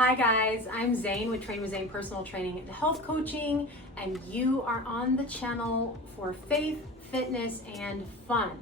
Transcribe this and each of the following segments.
Hi guys, I'm Zein with Train with Zein Personal Training and Health Coaching, and you are on the channel for faith, fitness, and fun.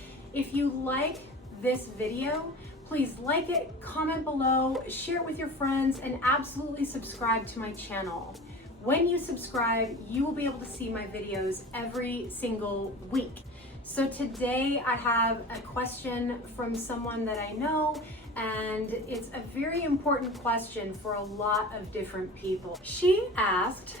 If you like this video, please like it, comment below, share it with your friends, and absolutely subscribe to my channel. When you subscribe, you will be able to see my videos every single week. So today I have a question from someone that I know, and it's a very important question for a lot of different people. She asked,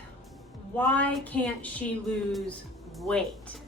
why can't she lose weight?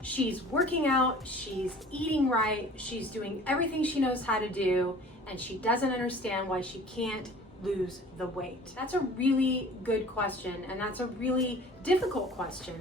She's working out, she's eating right, she's doing everything she knows how to do, and she doesn't understand why she can't lose the weight. That's a really good question, and that's a really difficult question.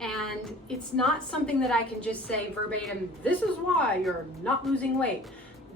And it's not something that I can just say verbatim, this is why you're not losing weight.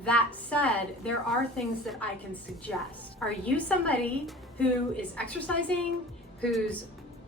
That said, there are things that I can suggest. Are you somebody who is exercising, who's,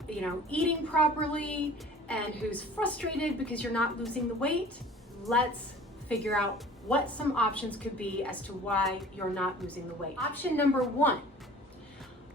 eating properly, and who's frustrated because you're not losing the weight? Let's figure out what some options could be as to why you're not losing the weight. Option number one,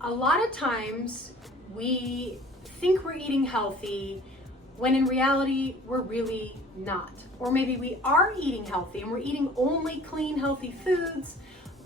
a lot of times we think we're eating healthy when in reality we're really not. Or maybe we are eating healthy and we're eating only clean, healthy foods,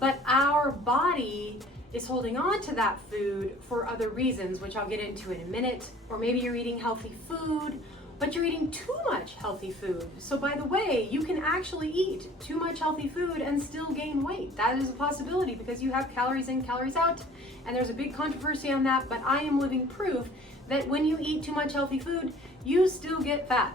but our body is holding on to that food for other reasons, which I'll get into in a minute. Or maybe you're eating healthy food, but you're eating too much healthy food. So by the way, you can actually eat too much healthy food and still gain weight. That is a possibility because you have calories in, calories out, and there's a big controversy on that, but I am living proof that when you eat too much healthy food, you still get fat.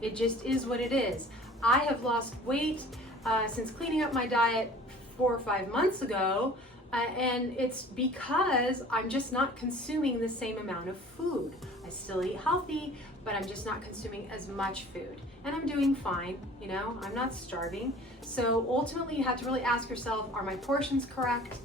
It just is what it is. I have lost weight since cleaning up my diet 4 or 5 months ago, and it's because I'm just not consuming the same amount of food. I still eat healthy, but I'm just not consuming as much food. And I'm doing fine, I'm not starving. So ultimately you have to really ask yourself, are my portions correct?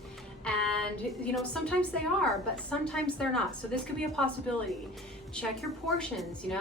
And sometimes they are, but sometimes they're not. So this could be a possibility. Check your portions, you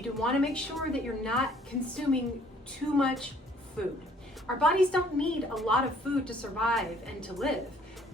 do want to make sure that you're not consuming too much food. Our bodies don't need a lot of food to survive and to live.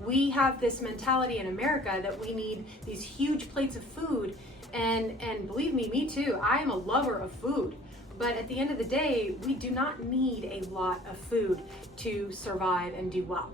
We have this mentality in America that we need these huge plates of food, and believe me too, I am a lover of food. But at the end of the day, we do not need a lot of food to survive and do well.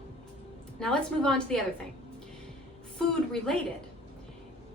Now let's move on to the other thing. Food related.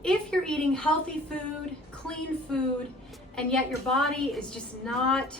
If you're eating healthy food, clean food, and yet your body is just not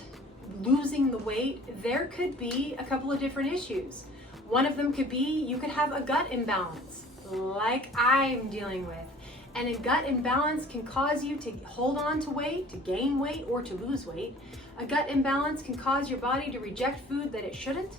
losing the weight, there could be a couple of different issues. One of them could be you could have a gut imbalance, like I'm dealing with. And a gut imbalance can cause you to hold on to weight, to gain weight, or to lose weight. A gut imbalance can cause your body to reject food that it shouldn't,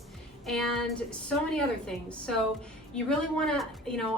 and so many other things. So you really want to,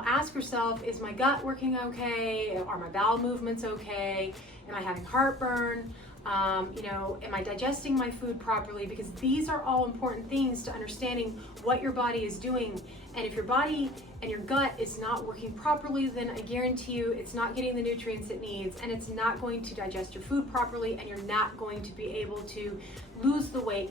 ask yourself, is my gut working okay? Are my bowel movements okay? Am I having heartburn? Am I digesting my food properly? Because these are all important things to understanding what your body is doing. And if your body and your gut is not working properly, then I guarantee you it's not getting the nutrients it needs, and it's not going to digest your food properly, and you're not going to be able to lose the weight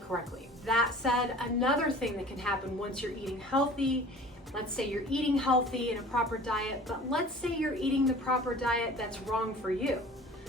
correctly. That said, another thing that can happen once you're eating healthy, let's say you're eating healthy in a proper diet, but let's say you're eating the proper diet that's wrong for you.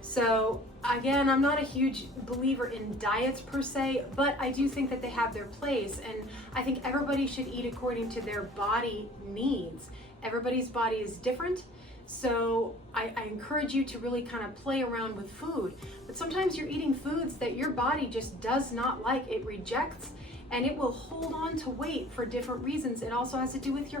So again, I'm not a huge believer in diets per se, but I do think that they have their place, and I think everybody should eat according to their body needs. Everybody's body is different, so I encourage you to really kind of play around with food. But sometimes you're eating foods that your body just does not like, it rejects, and it will hold on to weight for different reasons. It also has to do with your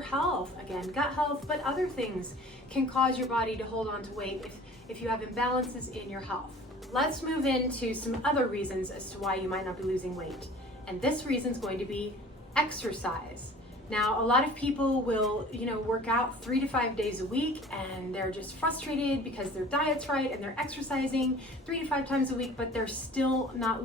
health, again, gut health, but other things can cause your body to hold on to weight if you have imbalances in your health. Let's move into some other reasons as to why you might not be losing weight. And this reason is going to be exercise. Now, a lot of people will, work out 3 to 5 days a week, and they're just frustrated because their diet's right and they're exercising 3 to 5 times a week, but they're still not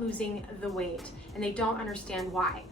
losing the weight, and they don't understand why.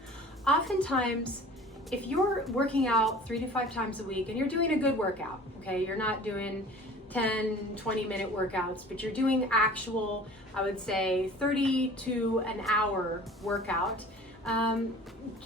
Oftentimes, if you're working out 3 to 5 times a week and you're doing a good workout, okay, you're not doing 10, 20-minute workouts, but you're doing actual, I would say 30 to an hour workout,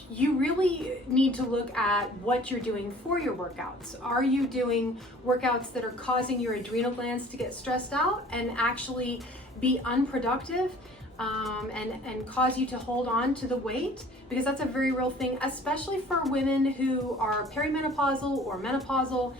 you really need to look at what you're doing for your workouts. Are you doing workouts that are causing your adrenal glands to get stressed out and actually be unproductive and cause you to hold on to the weight? Because that's a very real thing, especially for women who are perimenopausal or menopausal.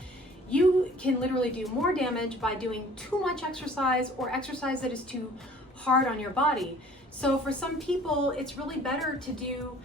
You can literally do more damage by doing too much exercise or exercise that is too hard on your body. So for some people, it's really better to do,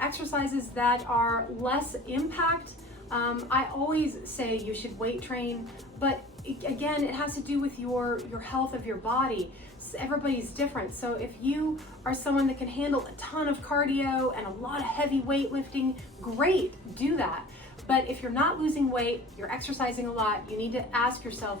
exercises that are less impact. I always say you should weight train, but again, it has to do with your health of your body. Everybody's different. So if you are someone that can handle a ton of cardio and a lot of heavy weightlifting, great, do that. But if you're not losing weight, you're exercising a lot, you need to ask yourself,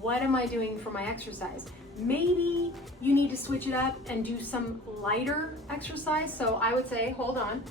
what am I doing for my exercise? Maybe you need to switch it up and do some lighter exercise. So I would say, hold on.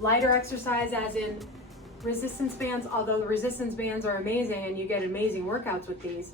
Lighter exercise as in resistance bands, although the resistance bands are amazing and you get amazing workouts with these.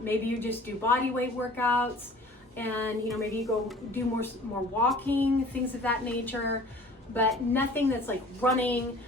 Maybe you just do body weight workouts and maybe you go do more walking, things of that nature, but nothing that's like running.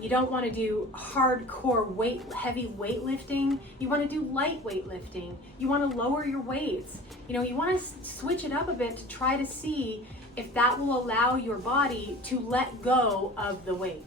You don't want to do hardcore heavy weightlifting. You want to do light weightlifting. You want to lower your weights. You want to switch it up a bit to try to see if that will allow your body to let go of the weight.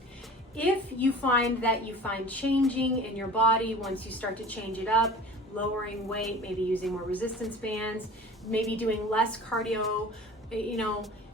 If you find that you find changing in your body once you start to change it up, lowering weight, maybe using more resistance bands, maybe doing less cardio,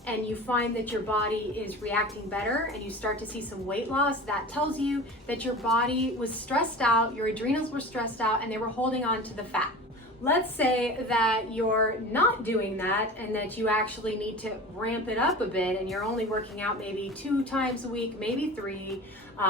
and you find that your body is reacting better and you start to see some weight loss, that tells you that your body was stressed out, your adrenals were stressed out, and they were holding on to the fat. Let's say that you're not doing that and that you actually need to ramp it up a bit and you're only working out maybe 2 times a week, maybe 3,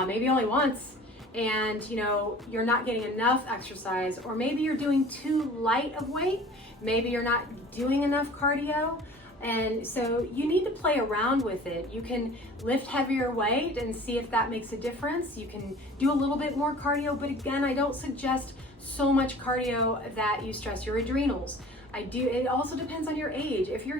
maybe only once, and you're not getting enough exercise, or maybe you're doing too light of weight, maybe you're not doing enough cardio. And so you need to play around with it. You can lift heavier weight and see if that makes a difference. You can do a little bit more cardio, but again, I don't suggest so much cardio that you stress your adrenals. It also depends on your age. If you're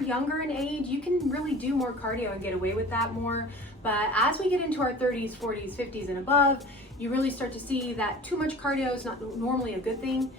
younger in age, you can really do more cardio and get away with that more. But as we get into our 30s, 40s, 50s and above, you really start to see that too much cardio is not normally a good thing.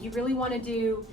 You really want to do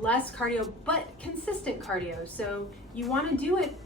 less cardio, but consistent cardio. So you want to do it,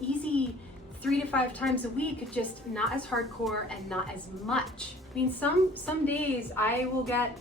easy 3 to 5 times a week, just not as hardcore and not as much. I mean, some days I will get,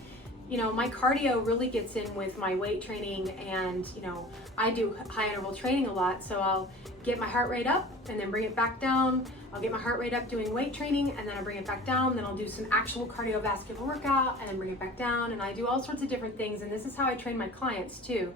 my cardio really gets in with my weight training, and, I do high interval training a lot. So I'll get my heart rate up and then bring it back down. I'll get my heart rate up doing weight training and then I bring it back down. Then I'll do some actual cardiovascular workout and then bring it back down. And I do all sorts of different things. And this is how I train my clients too.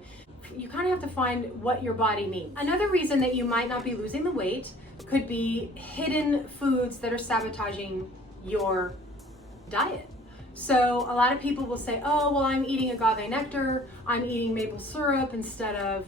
You kind of have to find what your body needs. Another reason that you might not be losing the weight could be hidden foods that are sabotaging your diet. So a lot of people will say, oh, well, I'm eating agave nectar. I'm eating maple syrup instead of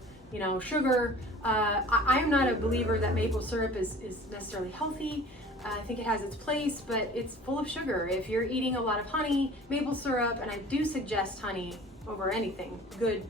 sugar. I am not a believer that maple syrup is necessarily healthy. I think it has its place, but it's full of sugar. If you're eating a lot of honey, maple syrup, and I do suggest honey over anything, good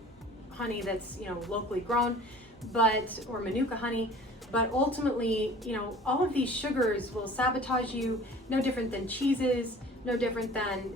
honey that's locally grown, or Manuka honey. But ultimately, all of these sugars will sabotage you. No different than cheeses, no different than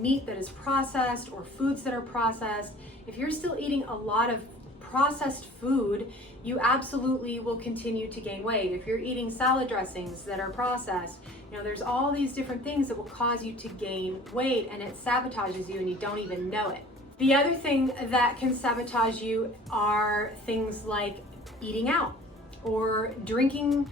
meat that is processed or foods that are processed. If you're still eating a lot of processed food, you absolutely will continue to gain weight. If you're eating salad dressings that are processed, there's all these different things that will cause you to gain weight, and it sabotages you and you don't even know it. The other thing that can sabotage you are things like eating out or drinking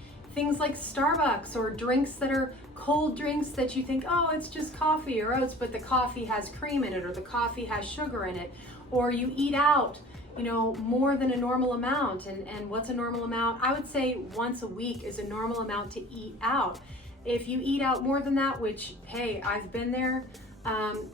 things like Starbucks, or drinks that are cold drinks that you think, oh, it's just coffee or oats, but the coffee has cream in it or the coffee has sugar in it. Or you eat out more than a normal amount. And what's a normal amount? I would say once a week is a normal amount to eat out. If you eat out more than that, which, hey, I've been there,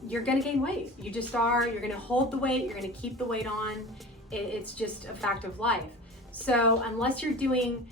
you're gonna gain weight. You just are. You're gonna hold the weight. You're gonna keep the weight on. It's just a fact of life. So unless you're doing,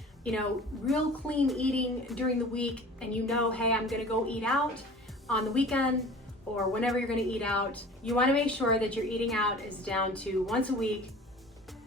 real clean eating during the week, and hey, I'm gonna go eat out on the weekend or whenever you're gonna eat out, you wanna make sure that your eating out is down to once a week,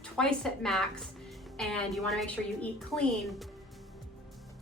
twice at max, and you want to make sure you eat clean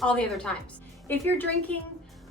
all the other times. If you're drinking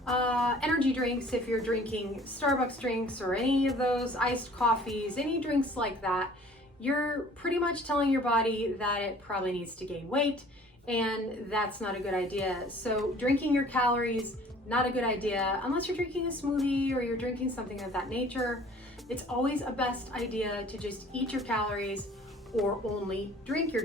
energy drinks, if you're drinking Starbucks drinks or any of those iced coffees, any drinks like that, you're pretty much telling your body that it probably needs to gain weight, and that's not a good idea. So drinking your calories, not a good idea unless you're drinking a smoothie or you're drinking something of that nature. It's always a best idea to just eat your calories or only drink your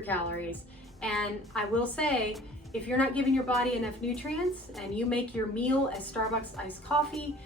calories. And I will say, if you're not giving your body enough nutrients and you make your meal as Starbucks iced coffee,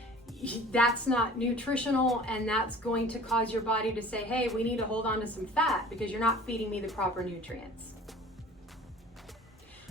that's not nutritional, and that's going to cause your body to say, hey, we need to hold on to some fat because you're not feeding me the proper nutrients.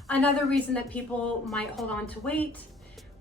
Another reason that people might hold on to weight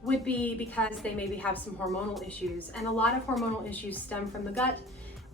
would be because they maybe have some hormonal issues, and a lot of hormonal issues stem from the gut,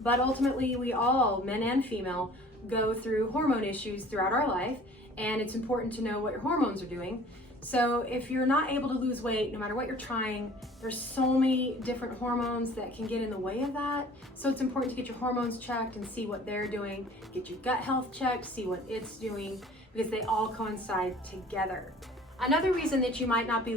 but ultimately we all, men and female, go through hormone issues throughout our life, and it's important to know what your hormones are doing. So if you're not able to lose weight, no matter what you're trying, there's so many different hormones that can get in the way of that. So it's important to get your hormones checked and see what they're doing, get your gut health checked, see what it's doing, because they all coincide together. Another reason that you might not be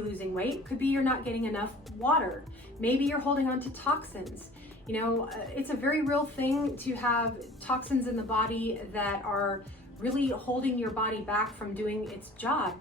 losing weight could be you're not getting enough water. Maybe you're holding on to toxins. You know, it's a very real thing to have toxins in the body that are really holding your body back from doing its job.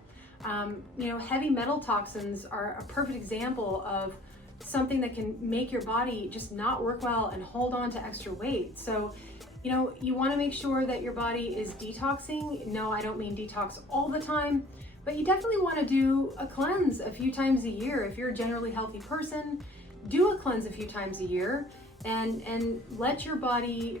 You know, heavy metal toxins are a perfect example of something that can make your body just not work well and hold on to extra weight. So, you know, you want to make sure that your body is detoxing. No, I don't mean detox all the time, but you definitely want to do a cleanse a few times a year. If you're a generally healthy person, do a cleanse a few times a year and let your body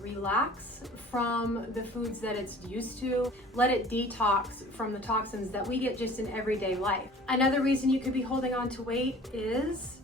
relax from the foods that it's used to. Let it detox from the toxins that we get just in everyday life. Another reason you could be holding on to weight is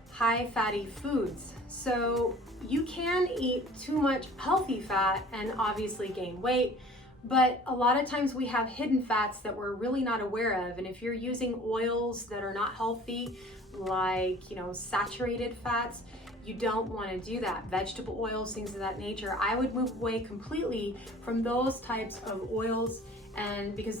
high fatty foods. So you can eat too much healthy fat and obviously gain weight, but a lot of times we have hidden fats that we're really not aware of. And if you're using oils that are not healthy, like, you know, saturated fats, you don't want to do that. Vegetable oils, things of that nature. I would move away completely from those types of oils, and because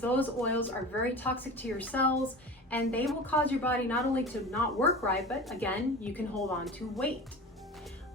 those oils are very toxic to your cells, and they will cause your body not only to not work right, but again, you can hold on to weight.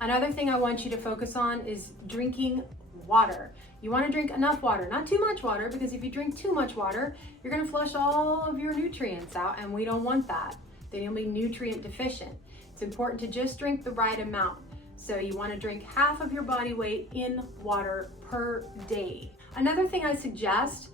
Another thing I want you to focus on is drinking water. You want to drink enough water, not too much water, because if you drink too much water, you're going to flush all of your nutrients out, and we don't want that. Then you'll be nutrient deficient. It's important to just drink the right amount. So you want to drink half of your body weight in water per day. Another thing I suggest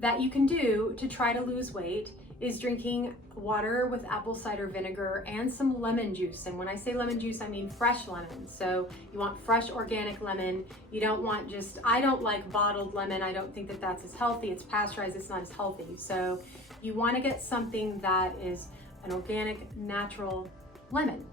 that you can do to try to lose weight is drinking water with apple cider vinegar and some lemon juice. And when I say lemon juice, I mean fresh lemon. So you want fresh organic lemon. You don't want just, I don't like bottled lemon. I don't think that that's as healthy. It's pasteurized, it's not as healthy. So you want to get something that is an organic, natural lemon.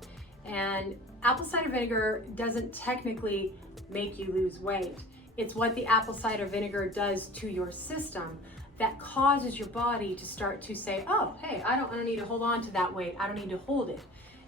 And apple cider vinegar doesn't technically make you lose weight. It's what the apple cider vinegar does to your system that causes your body to start to say, oh, hey, I don't need to hold on to that weight. I don't need to hold it.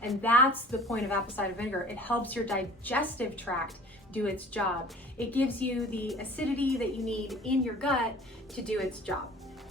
And that's the point of apple cider vinegar. It helps your digestive tract do its job. It gives you the acidity that you need in your gut to do its job,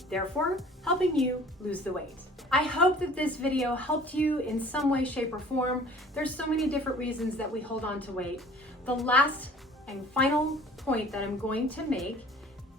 therefore helping you lose the weight. I hope that this video helped you in some way, shape, or form. There's so many different reasons that we hold on to weight. The last and final point that I'm going to make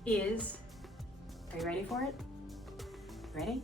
is, are you ready for it? Ready?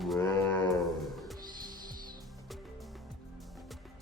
Stress.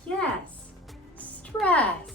Yes, stress.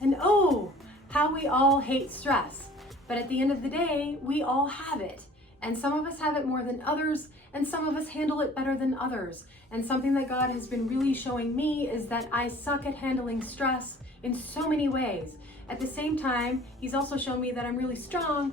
And oh, how we all hate stress. But at the end of the day, we all have it. And some of us have it more than others, and some of us handle it better than others. And something that God has been really showing me is that I suck at handling stress in so many ways. At the same time, He's also shown me that I'm really strong,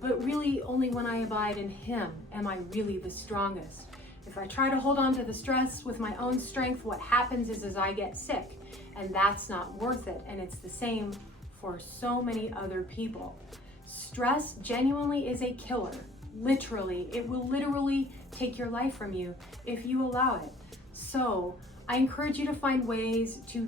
but really only when I abide in Him am I really the strongest. If I try to hold on to the stress with my own strength, what happens is I get sick, and that's not worth it. And it's the same for so many other people. Stress genuinely is a killer. Literally, it will literally take your life from you if you allow it. So I encourage you to find ways to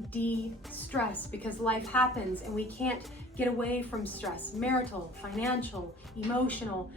de-stress, because life happens and we can't get away from stress, marital, financial, emotional,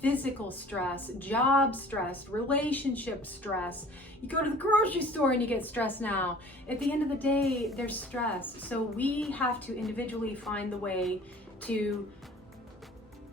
physical stress, job stress, relationship stress. You go to the grocery store and you get stressed now. At the end of the day, there's stress. So we have to individually find the way to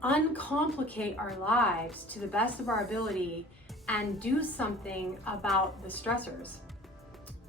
uncomplicate our lives to the best of our ability and do something about the stressors.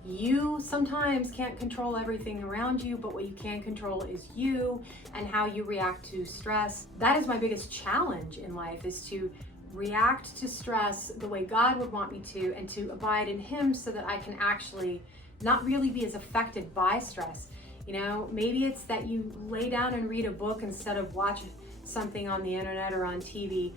You sometimes can't control everything around you, but what you can control is you and how you react to stress. That is my biggest challenge in life, is to react to stress the way God would want me to, and to abide in Him so that I can actually not really be as affected by stress. You know, maybe it's that you lay down and read a book instead of watch something on the internet or on TV.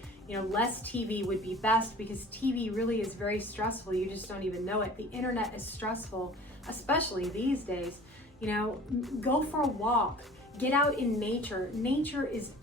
You know, less TV would be best, because TV really is very stressful. You just don't even know it. The internet is stressful, especially these days. You know, go for a walk, get out in nature. Nature is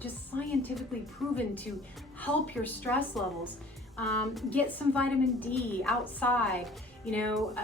just scientifically proven to help your stress levels. Get some vitamin D outside, you know,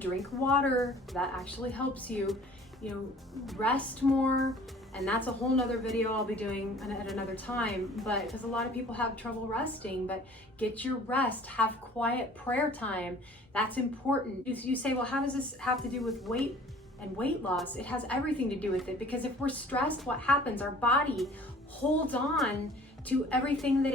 drink water, that actually helps you. You know, rest more. And that's a whole nother video I'll be doing at another time, but because a lot of people have trouble resting. But get your rest, have quiet prayer time. That's important. If you say, well, how does this have to do with weight and weight loss? It has everything to do with it, because if we're stressed, what happens? Our body holds on to everything that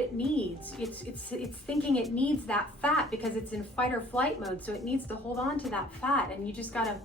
it needs. It's thinking it needs that fat because it's in fight or flight mode, so it needs to hold on to that fat, and you just gotta,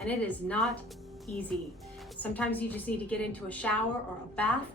and it is not easy. Sometimes you just need to get into a shower or a bath,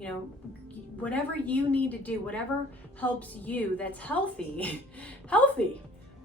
you know, whatever you need to do, whatever helps you that's healthy,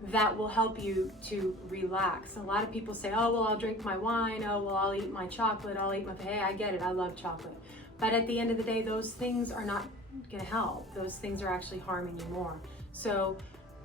that will help you to relax. A lot of people say, oh, well, I'll drink my wine. Oh, well, I'll eat my chocolate. I'll eat my, hey, I get it. I love chocolate. But at the end of the day, those things are not going to help. Those things are actually harming you more. So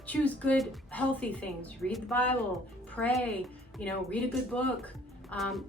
choose good, healthy things. Read the Bible, pray, you know, read a good book.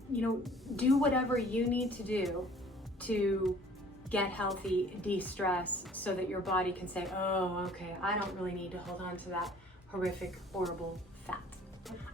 You know, do whatever you need to do to get healthy, de-stress, so that your body can say, oh, okay, I don't really need to hold on to that horrific, horrible fat.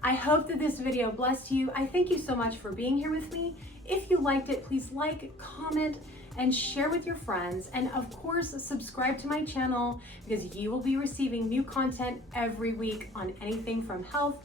I hope that this video blessed you. I thank you so much for being here with me. If you liked it, please like, comment, and share with your friends. And of course, subscribe to my channel, because you will be receiving new content every week on anything from health,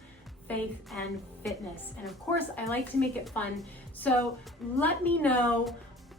faith, and fitness. And of course, I like to make it fun. So let me know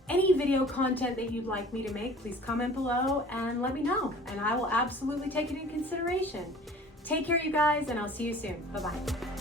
any video content that you'd like me to make. Please comment below and let me know, and I will absolutely take it in consideration. Take care, you guys, and I'll see you soon. Bye-bye.